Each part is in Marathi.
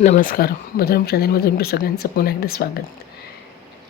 नमस्कार. मधुरम चॅनलमध्ये तुमच्या सगळ्यांचं पुन्हा एकदा स्वागत.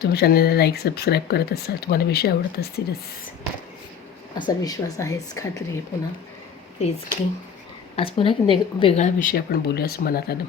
तुम्ही चॅनलला लाईक सबस्क्राईब करत असाल, तुम्हाला विषय आवडत असतीलच असा विश्वास आहेच, खात्री आहे. पुन्हा तेच की आज पुन्हा एक वेगळा विषय आपण बोलूया असं मनात आलं.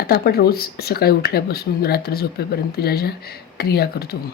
आता आपण रोज सकाळी उठल्यापासून रात्र झोपेपर्यंत ज्या ज्या क्रिया करतो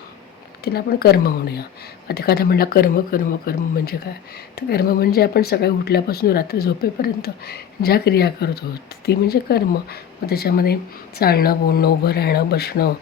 तिला आपण कर्म म्हणूया. आता एखादा म्हणला कर्म कर्म कर्म म्हणजे काय, तर कर्म म्हणजे आपण सकाळी उठल्यापासून रात्री झोपेपर्यंत ज्या क्रिया करतो ती म्हणजे कर्म. मग त्याच्यामध्ये चालणं, बोलणं, उभं राहणं, बसणं,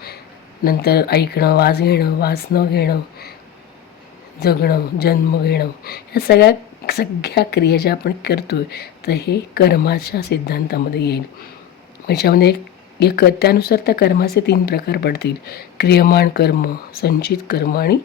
नंतर ऐकणं, वास घेणं, वास न घेणं, जगणं, जन्म घेणं, ह्या सगळ्या क्रिया ज्या आपण करतो आहे तर हे कर्माच्या सिद्धांतामध्ये येईल. ह्याच्यामध्ये त्यानुसार त्या कर्माचे 3 प्रकार पडतील: क्रियमाण कर्म, संचित कर्म आणि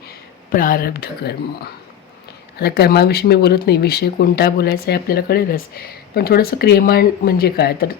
प्रारब्ध कर्म. आता कर्माविषयी मी बोलत नाही, विषय कोणता बोलायचा आहे आपल्याला कळेलच, पण थोडंसं क्रियमाण म्हणजे काय, तर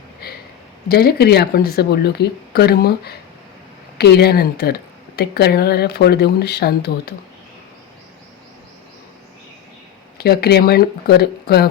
ज्या ज्या क्रिया आपण जसं बोललो की कर्म केल्यानंतर ते करणाऱ्याला फळ देऊनच शांत होतं, किंवा क्रियमाण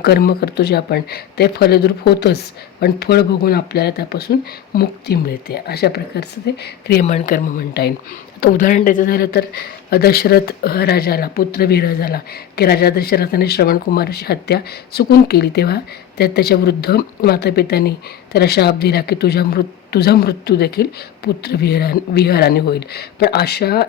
कर्म करतो जे आपण ते फलद्रूप होतंच, पण फळ बघून आपल्याला त्यापासून मुक्ती मिळते. अशा प्रकारचं ते क्रियमाण कर्म म्हणता येईल. आता उदाहरण द्यायचं झालं तर दशरथ राजाला पुत्रविरह झाला की राजा दशरथाने श्रवणकुमाराची हत्या चुकून केली, तेव्हा त्याच्या वृद्ध मातापित्यांनी त्याला शाप दिला की तुझा मृत्यू देखील पुत्रविहाराने होईल. पण अशा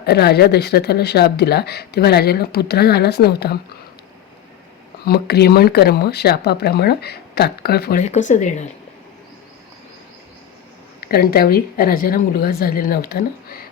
राजा दशरथाला शाप दिला तेव्हा राजाला पुत्र झालाच नव्हता. मग क्रियमाण कर्म शापाप्रमाणे तात्काळ फळ हे कसं देणार, कारण त्यावेळी राजाला मुलगाच झालेला नव्हता ना.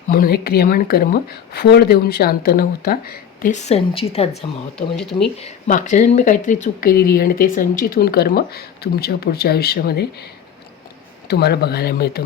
म्हणून हे क्रियमाण कर्म फळ देऊन शांत न होता ते संचितात जमा होतं. म्हणजे तुम्ही मागच्या जन्मी काहीतरी चूक केलेली आणि ते संचित होऊन कर्म तुमच्या पुढच्या आयुष्यामध्ये तुम्हाला बघायला मिळतं.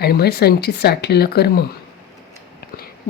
आणि मग संचित साठलेलं कर्म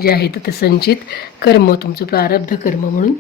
जे आहे तर ते संचित कर्म तुमचं प्रारब्ध कर्म म्हणून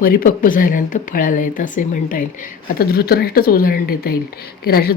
परिपक्व झाल्यानंतर फळाला येतं असे म्हणता येईल. आता धृतराष्ट्राचं उदाहरण देता येईल की राजा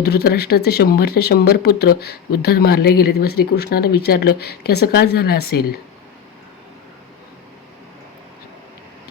धृतराष्ट्राचे 100च्या 100 पुत्र युद्धात मारले गेले. तेव्हा श्रीकृष्णाला विचारलं की असं का झालं असेल,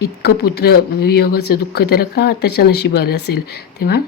इतकं पुत्र वियोगाचं दुःख त्याला का त्याच्या नशिबाला असेल. तेव्हा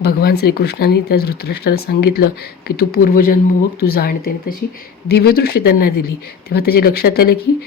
भगवान श्रीकृष्णाने त्या धृतराष्ट्राला सांगितलं की तू पूर्वजन्म बघ तुझा, आणि त्याने त्याची दिव्यदृष्टी त्यांना दिली. तेव्हा त्याच्या लक्षात आलं की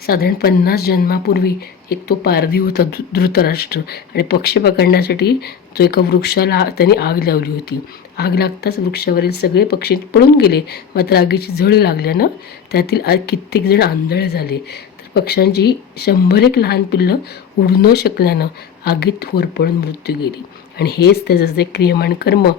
साधारण 50 जन्मापूर्वी एक तो पारधी होता धृतराष्ट्र, आणि पक्षी पकडण्यासाठी तो एका वृक्षाला त्यांनी आग लावली होती. आग लागताच वृक्षावरील सगळे पक्षी पळून गेले. मात्र आगीची झळ लागल्यानं त्यातील कित्येक जण आंधळे झाले. तर पक्ष्यांची 101 लहान पिल्लं उडू न शकल्यानं आगीत होरपळून मृत्यू गेली. आणि हेच त्याचं ते क्रियमाण कर्म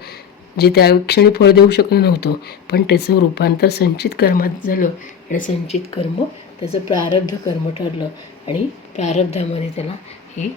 जे त्या क्षणी फळ देऊ शकलं नव्हतं, पण त्याचं रूपांतर संचित कर्मात झालं, आणि संचित कर्म त्याचं प्रारब्ध कर्म ठरलं, आणि प्रारब्धामध्ये त्याला हे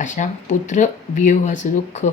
अशा पुत्र वियोगाचं दुःख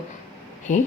हे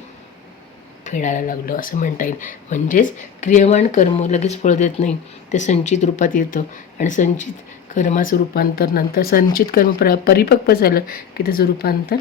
फेडायला लागलं असं म्हणता येईल. म्हणजेच क्रियमाण कर्म लगेच फळ देत नाही, ते संचित रूपात येतं, आणि संचित कर्माचं रूपांतर नंतर संचित कर्म परिपक्व झालं की त्याचं रूपांतर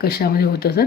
कशामध्ये होतं, तर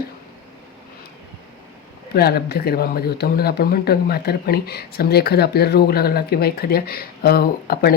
प्रारब्ध कर्मामध्ये होतं. म्हणून आपण म्हणतो की म्हातारपणी समजा एखादा आपल्याला रोग लागला किंवा एखाद्या आपण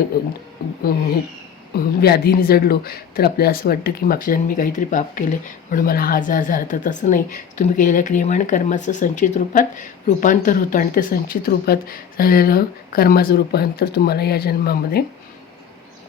व्याधीने जडलो तर आपल्याला असं वाटतं की मागच्या जन्मी काहीतरी पाप केले म्हणून मला हा आजार झाला. तर तसं नाही, तुम्ही केलेल्या क्रियमाण कर्माचं संचित रूपात रूपांतर होतं, आणि ते संचित रूपात झालेलं कर्माचं रूपांतर तुम्हाला या जन्मामध्ये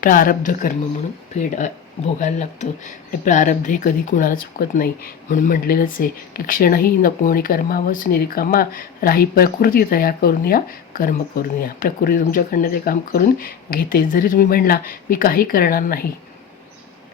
प्रारब्ध कर्म म्हणून भोगायला लागतं. आणि प्रारब्ध हे कधी कोणाला चुकत नाही. म्हणून म्हटलेलंच आहे की क्षणही न कोणी कर्मावस निरिकामा राही प्रकृती तया करून या कर्म करून या. प्रकृती तुमच्याकडनं ते काम करून घेते. जरी तुम्ही म्हणला मी काही करणार नाही,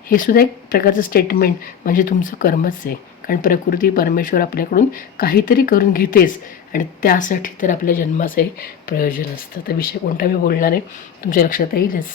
हे सुद्धा एक प्रकारचं स्टेटमेंट म्हणजे तुमचं कर्मच आहे. कारण प्रकृती परमेश्वर आपल्याकडून काहीतरी करून घेतेच, आणि त्यासाठी तर आपल्या जन्माचं हे प्रयोजन असतं. तर विषय कोणता मी बोलणार आहे तुमच्या लक्षात येईलच.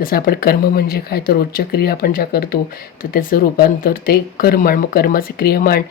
जसं आपण कर्म म्हणजे काय, तर रोजच्या क्रिया आपण ज्या करतो तर त्याचं रूपांतर ते कर्म, मग कर्माचे क्रियमाण,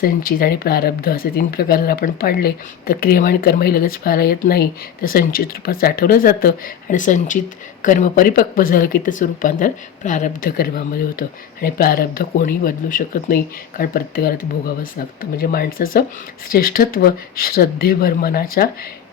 संचित आणि प्रारब्ध असे 3 प्रकार जर आपण पाडले तर क्रियमाण कर्मही लगेच फायला येत नाही, तर संचित रूपात साठवलं जातं, आणि संचित कर्म परिपक्व झालं की त्याचं रूपांतर प्रारब्ध कर्मामध्ये होतं. आणि प्रारब्ध कोणीही बदलू शकत नाही, कारण प्रत्येकाला ते भोगावंच लागतं. म्हणजे माणसाचं श्रेष्ठत्व श्रद्धेवर मनाच्या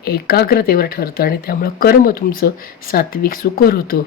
एकाग्रतेवर ठरतं, आणि त्यामुळं कर्म तुमचं सात्विक सुकर होतं.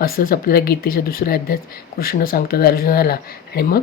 असंच आपल्याला गीतेच्या 2ऱ्या अध्यायात कृष्ण सांगतात अर्जुनाला. आणि मग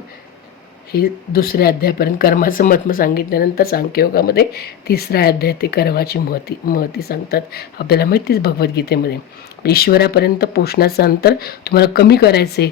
हे दुसऱ्या अध्यायापर्यंत कर्माचं महत्त्व सांगितल्यानंतर सांख्ययोगामध्ये तिसरा अध्याय ते कर्माची महती सांगतात. आपल्याला माहितीच भगवद्गीतेमध्ये ईश्वरापर्यंत पोचण्याचं अंतर तुम्हाला कमी करायचे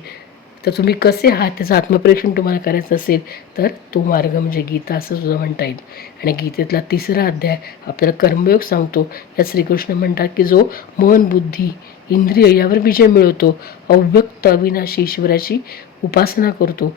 तर तुम्ही कसे आहात त्याचं आत्मपरीक्षण तुम्हाला करायचं असेल तर तो मार्ग म्हणजे गीता असं सुद्धा म्हणता येईल. आणि गीतेतला तिसरा अध्याय आपल्याला कर्मयोग सांगतो. यात श्रीकृष्ण म्हणतात की जो मन बुद्धी इंद्रिय यावर विजय मिळवतो, अव्यक्त अविनाशी ईश्वराची उपासना करतो,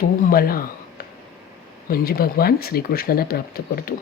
तो मला म्हणजे भगवान श्रीकृष्णाला प्राप्त करतो.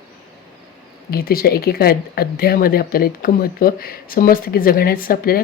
गीतेच्या एकेका अध्यायामध्ये आपल्याला इतकं महत्त्व समजतं की जगण्याचं आपल्याला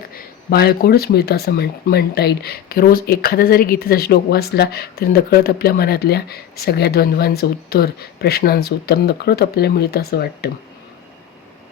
बाळकोडच मिळतं असं म्हणता येईल. की रोज एखादा जरी गीतेचा श्लोक वाचला तरी नकळत आपल्या मनातल्या सगळ्या द्वंद्वांचं उत्तर, प्रश्नांचं उत्तर नकळत आपल्याला मिळतं असं वाटतं.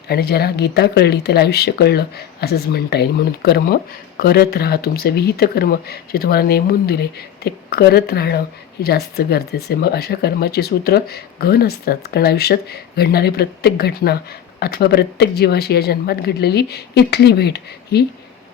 आणि ज्याला गीता कळली त्याला आयुष्य कळलं असंच म्हणता येईल. म्हणून कर्म करत राहा. तुमचं विहित कर्म जे तुम्हाला नेमून दिले ते करत राहणं हे जास्त गरजेचं आहे. मग अशा कर्माची सूत्र घन असतात. कारण आयुष्यात घडणारी प्रत्येक घटना अथवा प्रत्येक जीवाशी या जन्मात घडलेली इथली भेट ही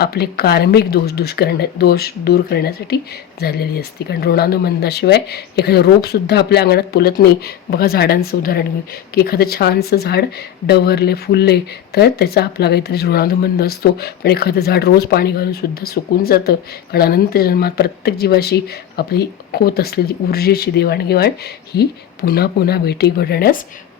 आपले कार्मिक दोष दूर करण्यासाठी झालेली असते. कारण ऋणानुबंधाशिवाय एखादं रोपसुद्धा आपल्या अंगणात फुलत नाही. बघा झाडांचं उदाहरण घेऊ की एखादं छानसं झाड डवरले फुलले तर त्याचा आपला काहीतरी ऋणानुबंध असतो. पण एखादं झाड रोज पाणी घालून सुद्धा सुकून जातं. कारण अनंत जन्मात प्रत्येक जीवाशी आपली होत असलेली ऊर्जेची देवाणघेवाण ही पुन्हा पुन्हा भेटी घडण्यास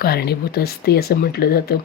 कारणीभूत असते असं म्हटलं जातं.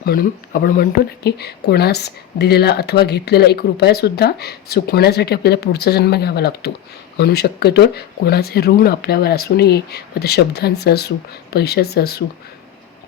म्हणून आपण म्हणतो ना की कोणास दिलेला अथवा घेतलेला ₹1सुद्धा चुकवण्यासाठी आपल्याला पुढचा जन्म घ्यावा लागतो. म्हणून शक्यतो कोणाचे ऋण आपल्यावर असू नये. मग ते शब्दांचं असू, पैशाचं असू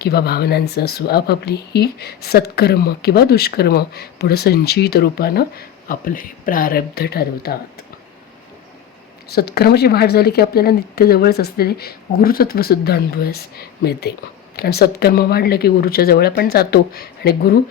किंवा भावनांचं असू. आपापली ही सत्कर्म किंवा दुष्कर्म पुढं संचित रूपानं आपले प्रारब्ध ठरवतात. सत्कर्माची वाढ झाली की आपल्याला नित्य जवळच असलेले गुरुतत्वसुद्धा अनुभवास मिळते. कारण सत्कर्म वाढलं की गुरुच्या जवळ आपण जातो आणि गुरु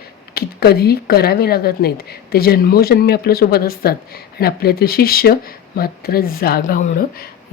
कधीही करावे लागत नाहीत. ते जन्मोजन्मी आपल्यासोबत असतात. आणि आपल्यातील शिष्य मात्र जागा होणं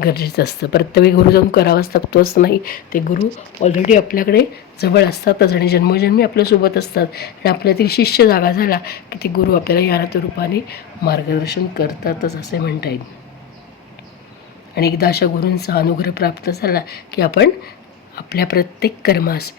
गरजेचं असतं. प्रत्येक गुरु जाऊन करावाच लागतो असं नाही. ते गुरु ऑलरेडी आपल्याकडे जवळ असतातच आणि जन्मोजन्मी आपल्यासोबत असतात. आणि आपल्यातील शिष्य जागा झाला की ते गुरु आपल्याला या रूपाने मार्गदर्शन करतातच असे म्हणता येईल. आणि एकदा अशा गुरूंचा अनुग्रह प्राप्त झाला की आपण आपल्या प्रत्येक कर्मास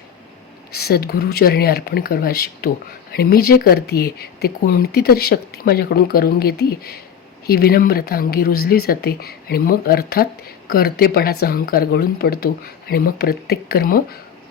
सद्गुरूचरणी अर्पण કરવા शिकतो. आणि मी जे करते ते कोणती तरी शक्ती माझ्याकडून करून घेते ही विनम्रता अंगी रुजली जाते. आणि मग अर्थात कर्तेपणाचा अहंकार गळून पडतो. आणि मग प्रत्येक कर्म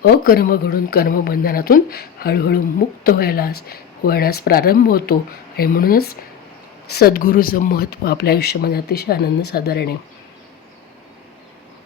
अकर्म घडून कर्मबंधनातून हळूहळू मुक्त होण्यास प्रारंभ होतो. आणि म्हणूनच सद्गुरूचं महत्त्व आपल्या आयुष्यामध्ये अतिशय आनंद साधारण आहे.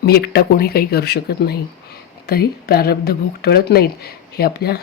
मी एकटा कोणी काही करू शकत नाही. तरी प्रारब्ध भोग टळत नाहीत. हे आपल्या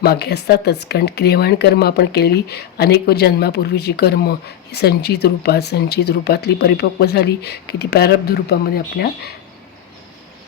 मागे असतातच. कारण क्रियमाण कर्म आपण केली अनेक जन्मापूर्वीची कर्म ही संचित रूपातली परिपक्व झाली की ती प्रारब्ध रूपामध्ये आपल्या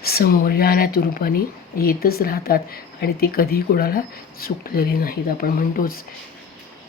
समोर यानात रूपाने येतच राहतात. आणि ती कधीही कोणाला चुकलेली नाहीत आपण म्हणतोच.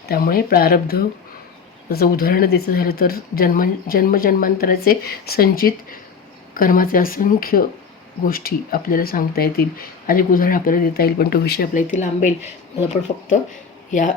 त्यामुळे प्रारब्ध जसं उदाहरण द्यायचं झालं तर जन्मजन्मांतराचे संचित कर्माचे असंख्य गोष्टी आपल्याला सांगता येतील. अनेक उदाहरण आपल्याला देता येईल पण तो विषय आपल्या इथे लांबेल. मला पण फक्त या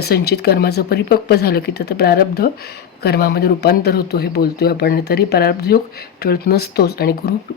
संचित कर्माचं परिपक्व झालं की त्याचं प्रारब्ध कर्मामध्ये रूपांतर होतो हे बोलतोय आपण. तरी प्रारब्ध योग टळत नसतोच. आणि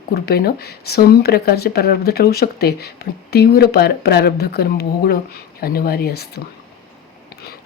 कृपेनं सौम्य प्रकारचे प्रारब्ध टळू शकते. पण तीव्र प्रारब्ध कर्म भोगणं अनिवार्य असतं.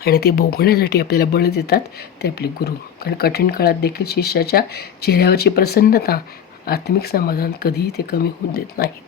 आणि ते भोगण्यासाठी आपल्याला बळ देतात ते आपले गुरु. कारण कठीण काळात देखील शिष्याच्या चेहऱ्यावरची प्रसन्नता आत्मिक समाधान कधीही ते कमी होऊ देत नाहीत.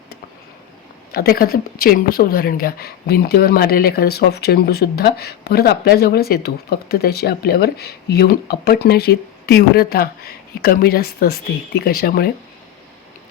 आता एखादं चेंडूचं उदाहरण घ्या. भिंतीवर मारलेला एखादा सॉफ्ट चेंडूसुद्धा परत आपल्याजवळच येतो. फक्त त्याची आपल्यावर येऊन आपटण्याची तीव्रता ही कमी जास्त असते. ती कशामुळे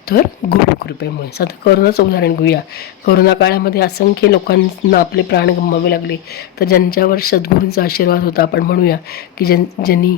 तर गुरुकृपेमुळे. साधं करोनाचं उदाहरण घेऊया. करोना काळामध्ये असंख्य लोकांना आपले प्राण गमवावे लागले. तर ज्यांच्यावर सद्गुरूंचा आशीर्वाद होता आपण म्हणूया की ज्यांनी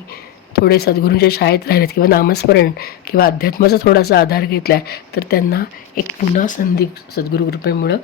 थोडे सद्गुरूंच्या शाळेत राहिलेत किंवा नामस्मरण किंवा अध्यात्माचा थोडासा आधार घेतला तर त्यांना एक पुन्हा संधी सद्गुरू कृपेमुळं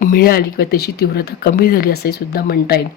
मिळाली किंवा त्याची तीव्रता कमी झाली असंही सुद्धा म्हणता येईल.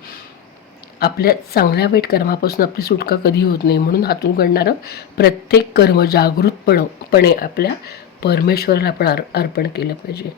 आपल्या चांगल्या वाईट कर्मापासून आपली सुटका कधी होत नाही. म्हणून हातून घडणारं प्रत्येक कर्म जागृतपणे आपल्या परमेश्वराला आपण अर्पण केलं पाहिजे.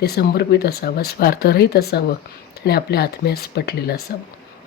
ते समर्पित असावं, स्वार्थरहित असावं आणि आपल्या आत्म्यास पटलेलं असावं.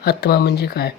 आत्मा म्हणजे काय?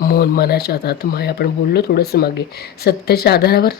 मनाच्या आत आत्मा आहे. आपण बोललो थोडंसं मागे. सत्याच्या आधारावर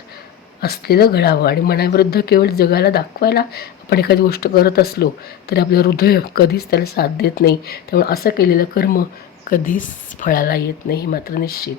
असलेलं घडावं आणि मनाविरुद्ध केवळ जगाला दाखवायला आपण एखादी गोष्ट करत असलो तरी आपलं हृदय कधीच त्याला साथ देत नाही. त्यामुळे असं केलेलं कर्म कधीच फळाला येत नाही, हे मात्र निश्चित.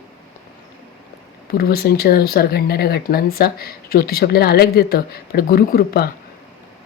पूर्वसंचयानुसार घडणाऱ्या घटनांचा ज्योतिष आपल्याला आलेख देतं, पण गुरुकृपा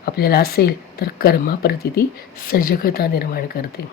आपल्याला असेल तर कर्माप्रती ती सजगता निर्माण करते.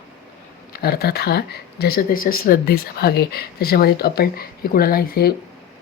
अर्थात हा ज्याच्या त्याच्या श्रद्धेचा भाग आहे. त्याच्यामध्ये आपण हे कोणाला इथे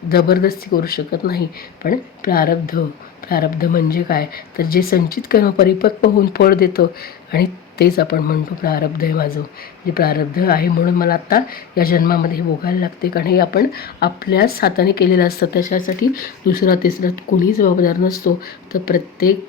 जबरदस्ती करू शकत नाही. पण प्रारब्ध म्हणजे काय, तर जे संचित कर्म परिपक्व होऊन फळ देतं आणि तेच आपण म्हणतो प्रारब्ध आहे माझं. जे प्रारब्ध आहे म्हणून मला आत्ता या जन्मामध्ये हे भोगायला लागते, कारण हे आपण आपल्याच हाताने केलेलं असतं. त्याच्यासाठी दुसरा तिसरा कोणी जबाबदार नसतो. तर प्रत्येक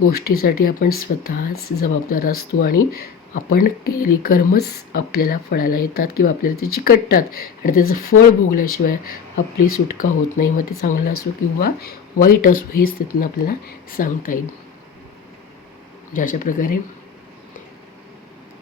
गोष्टीसाठी आपण स्वतःच जबाबदार असतो आणि आपण केलेली कर्मच आपल्याला फळाला येतात किंवा आपल्याला ते चिकटतात आणि त्याचं फळ भोगल्याशिवाय आपली सुटका होत नाही. मग ते चांगलं असो किंवा वाईट असो हेच तिथून आपल्याला सांगता येईल. अशा प्रकारे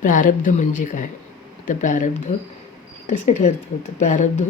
प्रारब्ध म्हणजे काय, तर प्रारब्ध कसं ठरतं, तर प्रारब्ध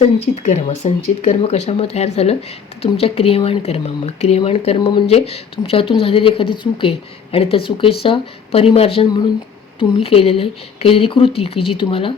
संचित कर्म कशामुळे तयार झालं, तर तुमच्या क्रियमाण कर्मामुळे. क्रियमाण कर्म म्हणजे तुमच्या हातून झालेली एखादी चूक आहे आणि त्या चुकीचा परिमार्जन म्हणून तुम्ही केलेली कृती की जी तुम्हाला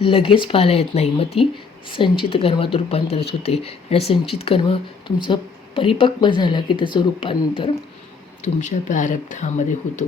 लगेच पाहायला येत नाही, मग ती संचित कर्मात रूपांतरित होते. आणि संचित कर्म तुमचं परिपक्व झालं की त्याचं रूपांतर तुमच्या प्रारब्धामध्ये होतो.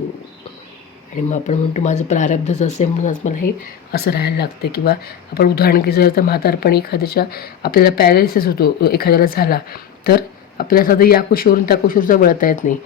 आणि मग आपण म्हणतो माझं प्रारब्धच असे म्हणूनच मला हे असं राहायला लागते. किंवा आपण उदाहरण घेतलं तर म्हातारपणी एखाद्याच्या आपल्याला पॅरालिसिस होतो, एखाद्याला झाला तर आपल्याला साधं या कुशीवरून त्या कुशीवरचा वळता येत नाही.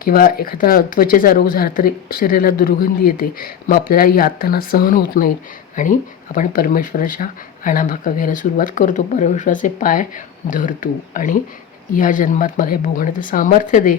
किंवा एखादा त्वचेचा रोग झाला तरी शरीराला दुर्गंधी येते, मग आपल्याला यातना सहन होत नाहीत आणि आपण परमेश्वराच्या आणाभाका घ्यायला सुरुवात करतो, परमेश्वराचे पाय धरतो आणि या जन्मात मला हे भोगण्याचं सामर्थ्य दे.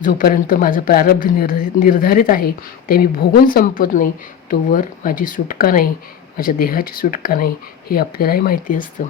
जोपर्यंत माझं प्रारब्ध निर्धारित आहे ते मी भोगून संपत नाही तोवर माझी सुटका नाही, माझ्या देहाची सुटका नाही, हे आपल्यालाही माहिती असतं.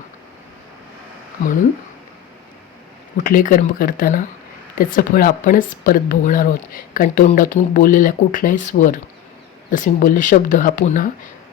म्हणून कुठले कर्म करताना त्याचं फळ आपणच परत भोगणार आहोत. कारण तोंडातून बोललेला कुठलाही स्वर, जसे मी बोलले शब्द, हा पुन्हा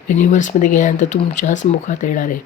युनिवर्समध्ये गेल्यानंतर तुमच्याच मुखात येणार आहे.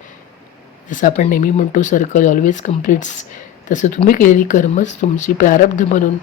जसं आपण नेहमी म्हणतो सर्कल ऑलवेज कम्प्लीट्स, तसं तुम्ही केलेली कर्मच तुमची प्रारब्ध म्हणून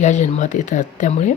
या जन्मात येतात. त्यामुळे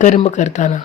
कर्म करताना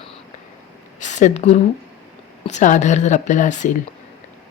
सद्गुरूचा आधार जर आपल्याला असेल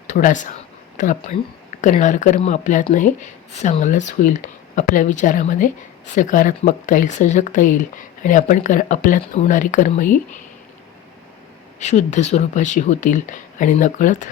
थोडासा, तर आपण करणारं कर्म आपल्या हातनं हे चांगलंच होईल. आपल्या विचारामध्ये सकारात्मकता येईल, सजगता येईल आणि आपण आपल्यातनं होणारी कर्मही शुद्ध स्वरूपाची होतील आणि नकळत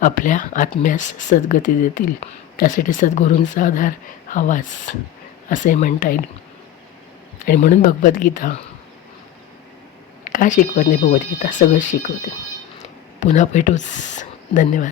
आपल्या आत्म्यास सद्गती देतील. त्यासाठी सद्गुरूंचा आधार हवाच असे म्हणता येईल. आणि म्हणून भगवद्गीता काय शिकवत नाही, भगवद्गीता सगळं शिकवते. पुन्हा भेटूच. धन्यवाद.